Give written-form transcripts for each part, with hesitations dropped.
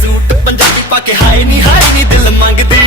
suit Punjabi पाके हाय नी दिल मांगदी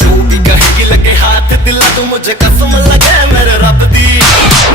जो भी कहेगी लगे हाथ दिला तू मुझे कसम लगे मेरे रब दी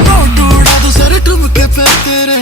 नोट उड़ा दूं सारे ठुमके पे तेरे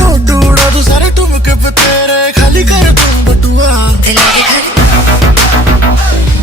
नोट उड़ा दूं सारे ठुमके पे तेरे खाली कर दूं बटुआ दिला दे घर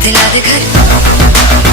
दिला दे घर